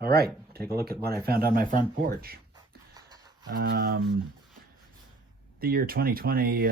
All right, take a look at what I found on my front porch. The year 2020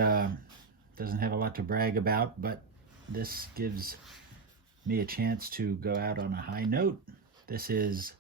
doesn't have a lot to brag about, but this gives me a chance to go out on a high note. This is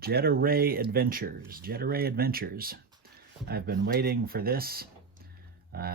Jetta Raye Adventures. Jetta Raye Adventures. I've been waiting for this.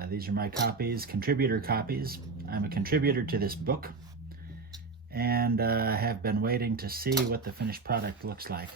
These are my copies, contributor copies. I'm a contributor to this book, and have been waiting to see what the finished product looks like.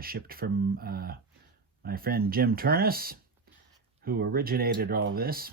Shipped from my friend Jim Turnus, who originated all this,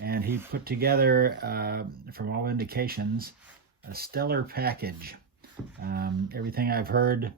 and he put together, from all indications, a stellar package. Everything I've heard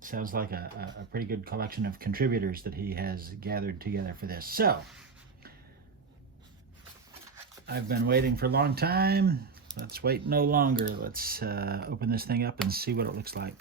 sounds like a pretty good collection of contributors that he has gathered together for this. So, I've been waiting for a long time. Let's wait no longer. Let's open this thing up and see what it looks like.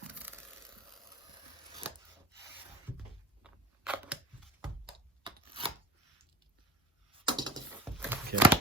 Okay.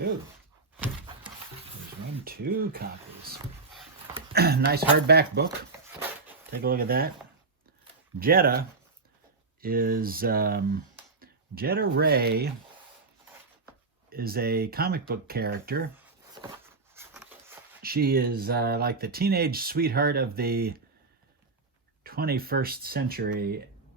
Ooh. There's two copies. Nice hardback book. Take a look at that. Jetta is Jetta Raye is a comic book character. She is like the teenage sweetheart of the 21st century,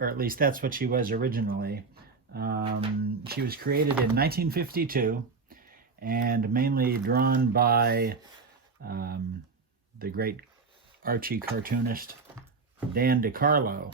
or at least that's what she was originally. She was created in 1952 and mainly drawn by the great Archie cartoonist Dan DeCarlo,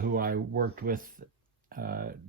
who I worked with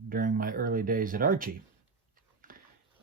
during my early days at Archie.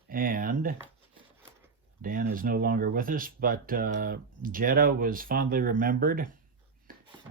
And Dan is no longer with us, but Jetta was fondly remembered.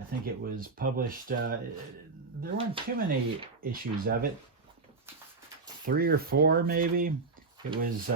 I think it was published, there weren't too many issues of it, 3 or 4 maybe. It was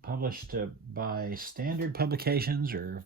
published by Standard Publications or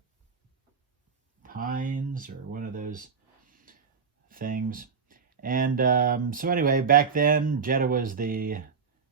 Hines or one of those things. And so anyway, back then, Jetta was the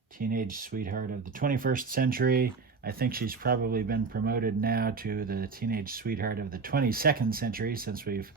teenage sweetheart of the 21st century. I think she's probably been promoted now to the teenage sweetheart of the 22nd century, since we've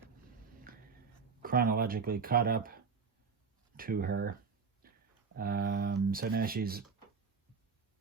chronologically caught up to her. So now she's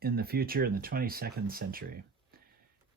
in the future in the 22nd century.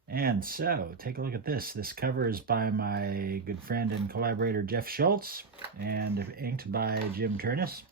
And so, take a look at this. This cover is by my good friend and collaborator Jeff Shultz and inked by Jim Turnus.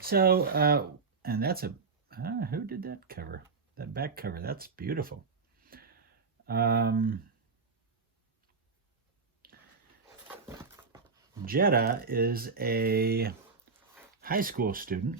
So, and that's who did that cover? That back cover, that's beautiful. Jetta is a high school student,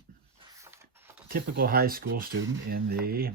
typical high school student in the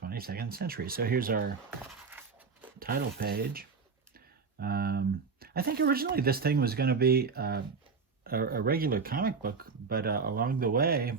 22nd century. So here's our title page. I think originally this thing was going to be a regular comic book, but along the way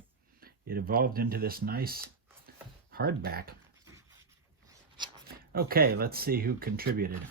it evolved into this nice hardback. Okay, let's see who contributed.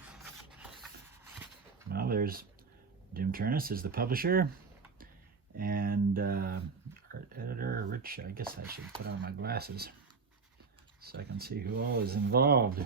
Well, there's Jim Turnus is the publisher, and our editor, Rich. I guess I should put on my glasses so I can see who all is involved.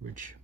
Rich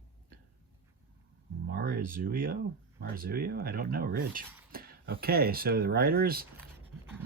Marzullo? I don't know, Rich. Okay, so the writers,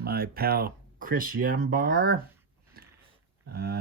my pal Chris Yambar,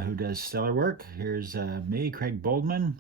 who does stellar work. Here's me, Craig Boldman.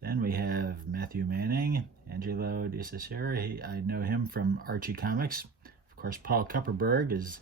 Then we have Matthew Manning, Angelo Di Cesare. I know him from Archie Comics. Of course, Paul Kupperberg has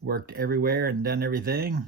worked everywhere and done everything.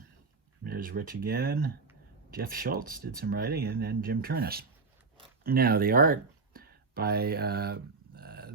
There's Rich again. Jeff Shultz did some writing, and then Jim Turnus. Now, the art by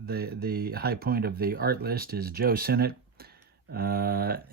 the high point of the art list is Joe Sinnott.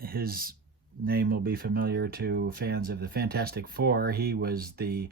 His name will be familiar to fans of the Fantastic Four. He was the,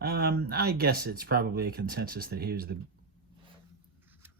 I guess it's probably a consensus that he was the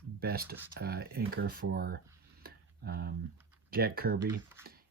best inker for Jack Kirby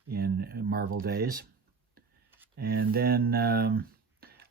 in Marvel days. And then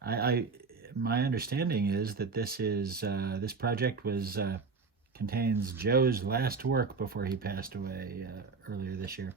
my understanding is that this project contains Joe's last work before he passed away earlier this year.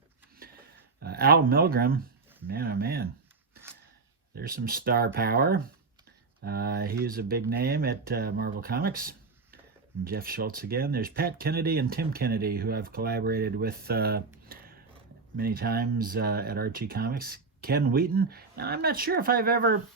Al Milgrom, man oh man, There's some star power. He was a big name at Marvel Comics. And Jeff Shultz again. There's Pat Kennedy and Tim Kennedy, who I've collaborated with many times at Archie Comics. Ken Wheaton. Now, I'm not sure if I've ever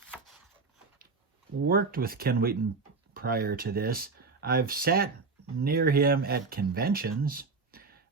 worked with Ken Wheaton prior to this. I've sat near him at conventions,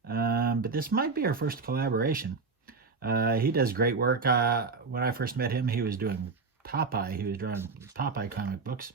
but this might be our first collaboration. He does great work. When I first met him, he was doing Popeye. He was drawing Popeye comic books.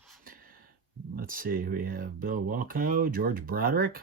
Let's see, we have Bill Walco, George Broderick,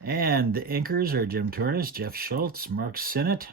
and the inkers are Jim Tornes, Jeff Shultz, Mark Sinnott.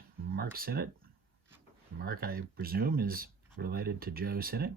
Mark, I presume, is related to Joe Sinnott.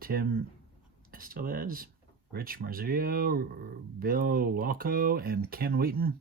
Tim Estelez, Rich Marzullo, Bill Walco, and Ken Wheaton.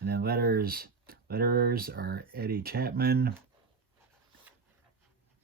And then letterers are Eddie Chapman,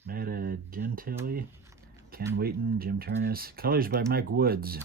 Meta Gentili, Ken Wheaton, Jim Turnus. Colors by Mike Woods.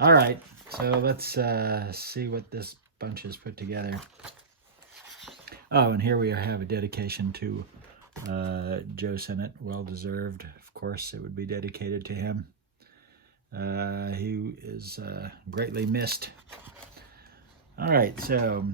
All right, so let's see what this bunch has put together. Oh, and here we have a dedication to Joe Sinnott. Well deserved. Of course, it would be dedicated to him. He is greatly missed. All right, so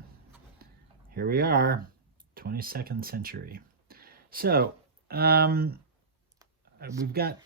here we are, 22nd century. So we've got,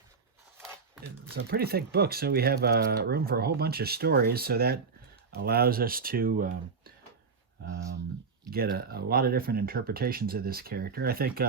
it's a pretty thick book, so we have room for a whole bunch of stories, so that allows us to get a lot of different interpretations of this character. I think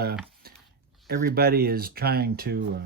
everybody is trying to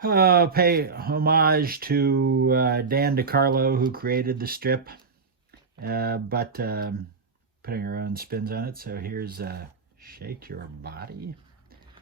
pay homage to Dan DeCarlo, who created the strip, but putting our own spins on it. So here's Shake Your Body.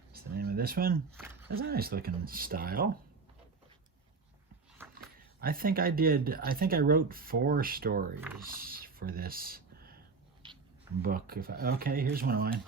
That's the name of this one. That's a nice looking style. I think I wrote 4 stories for this book. Okay, here's one of mine.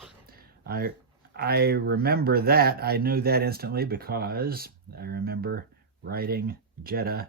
I remember that. I knew that instantly because I remember writing Jetta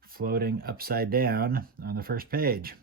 floating upside down on the first page.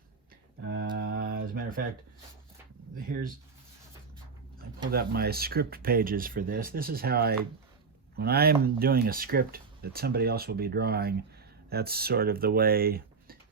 As a matter of fact, I pulled out my script pages for this. This is how when I'm doing a script that somebody else will be drawing, that's sort of the way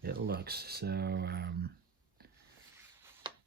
it looks. So you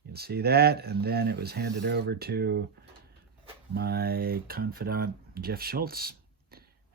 can see that, and then it was handed over to my confidant, Jeff Shultz,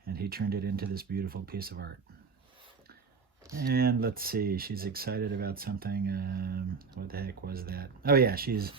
and he turned it into this beautiful piece of art. And let's see, she's excited about something. What the heck was that? Oh yeah, she's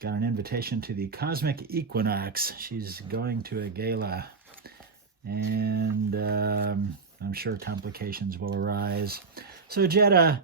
got an invitation to the Cosmic Equinox. She's going to a gala, and I'm sure complications will arise. So Jetta,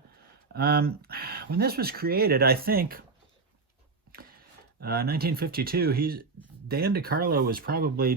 when this was created, I think 1952, Dan DeCarlo was probably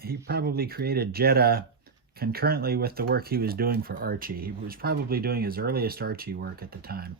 he probably created Jetta concurrently with the work he was doing for Archie. He was probably doing his earliest Archie work at the time.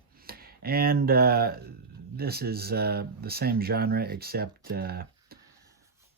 And this is the same genre, except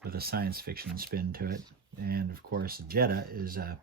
with a science fiction spin to it. And of course, Jetta is a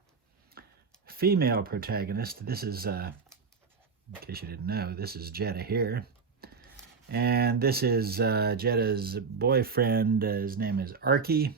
female protagonist. This is, in case you didn't know, this is Jetta here. And this is Jetta's boyfriend. His name is Archie.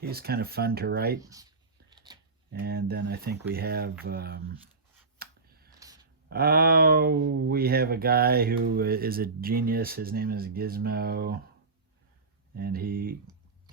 He's kind of fun to write. And then I think we have a guy who is a genius. His name is Gizmo, and he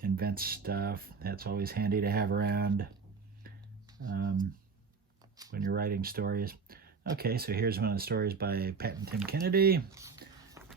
invents stuff. That's always handy to have around when you're writing stories. Okay, so here's one of the stories by Pat and Tim Kennedy.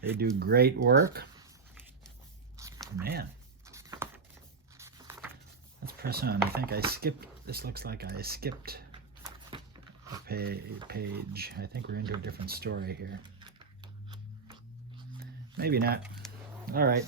They do great work. Man, let's press on. I think I skipped. This looks like I skipped a page. I think we're into a different story here. Maybe not. All right.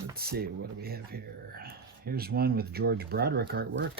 Let's see, what do we have here? Here's one with George Broderick artwork.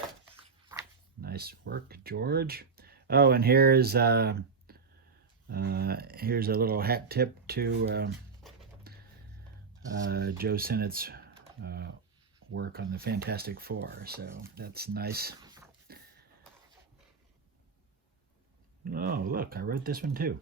Nice work, George. Oh, and here's a little hat tip to Joe Sinnott's work on the Fantastic Four, so that's nice. Oh, look, I wrote this one too.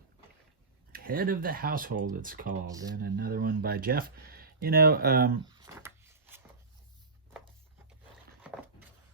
Head of the Household, it's called. And another one by Jeff. You know,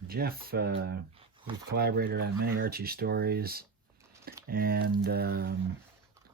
Jeff, we've collaborated on many Archie stories, and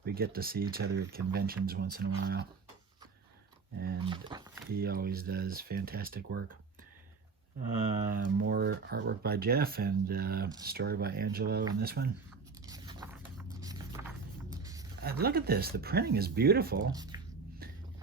we get to see each other at conventions once in a while. And he always does fantastic work. More artwork by Jeff and story by Angelo in this one. Look at this. The printing is beautiful.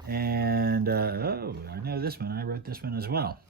And, oh, I know this one. I wrote this one as well.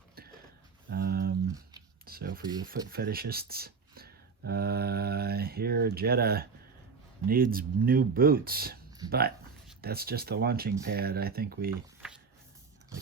So for you foot fetishists, here Jetta needs new boots. But that's just the launching pad. I think the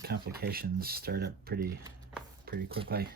complications start up pretty quickly.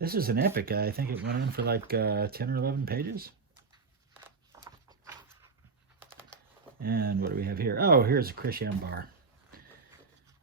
This is an epic. I think it went on for like 10 or 11 pages. And what do we have here? Oh, here's Chris Yambar.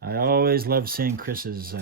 I always love seeing Chris's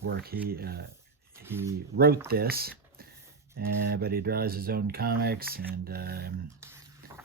work. He wrote this, but he draws his own comics, and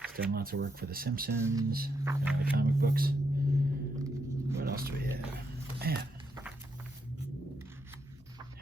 he's done lots of work for The Simpsons, comic books. What else do we have? Man,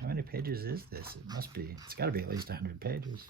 how many pages is this? It's got to be at least 100 pages.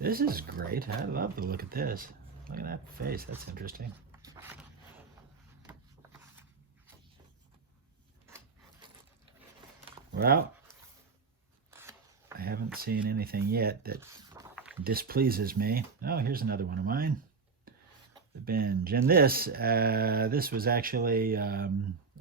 This is great. I love the look at this. Look at that face. That's interesting. Well, I haven't seen anything yet that displeases me. Oh, here's another one of mine. The binge. And this was actually a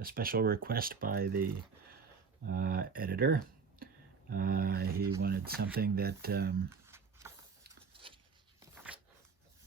special request by the editor. He wanted something that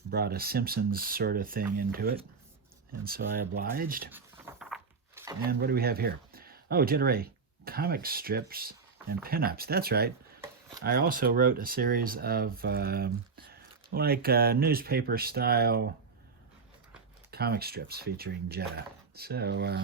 brought a Simpsons sort of thing into it, and so I obliged. And what do we have here? Oh, Jetta Raye comic strips and pinups. That's right. I also wrote a series of newspaper style comic strips featuring Jetta. So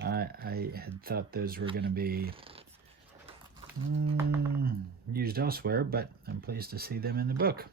I had thought those were going to be used elsewhere, but I'm pleased to see them in the book.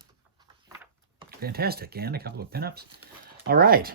Fantastic. And a couple of pinups. All right.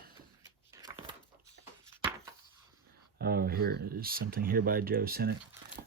Oh, here's something here by Joe Sinnott.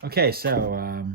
Okay, so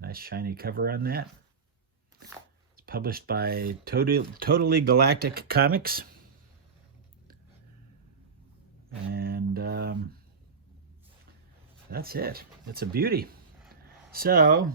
nice shiny cover on that. It's published by Totally Galactic Comics. And that's it. It's a beauty. So,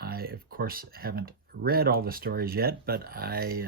I, of course, haven't read all the stories yet, but I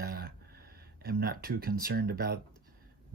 am not too concerned about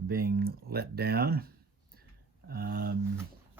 being let down.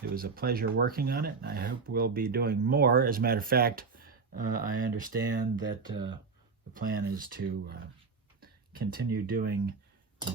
It was a pleasure working on it, and I hope we'll be doing more. As a matter of fact, I understand that the plan is to continue doing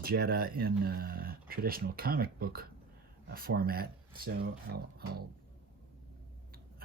Jetta in traditional comic book format, so I'll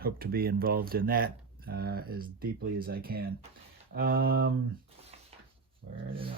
hope to be involved in that as deeply as I can.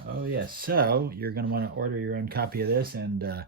Oh yes, so you're going to want to order your own copy of this, and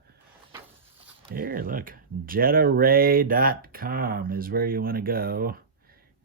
here, look, jettaraye.com is where you want to go,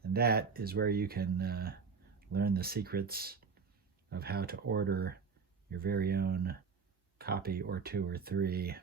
and that is where you can learn the secrets of how to order your very own copy or 2 or 3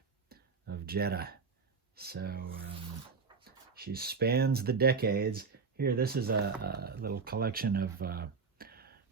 of Jetta. So she spans the decades. Here, this is a little collection of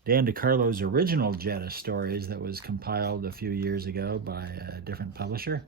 Dan DeCarlo's original Jetta stories that was compiled a few years ago by a different publisher.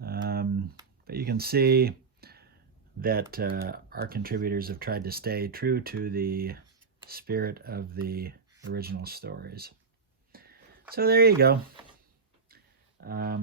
But you can see that our contributors have tried to stay true to the spirit of the original stories. So there you go.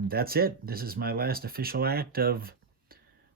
That's it. This is my last official act of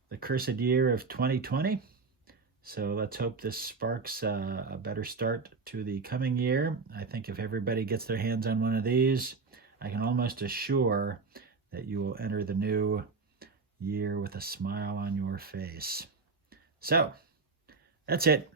the cursed year of 2020. So let's hope this sparks a better start to the coming year. I think if everybody gets their hands on one of these, I can almost assure that you will enter the new year with a smile on your face. So that's it.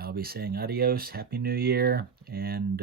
I'll be saying adios, Happy New Year, and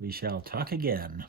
we shall talk again.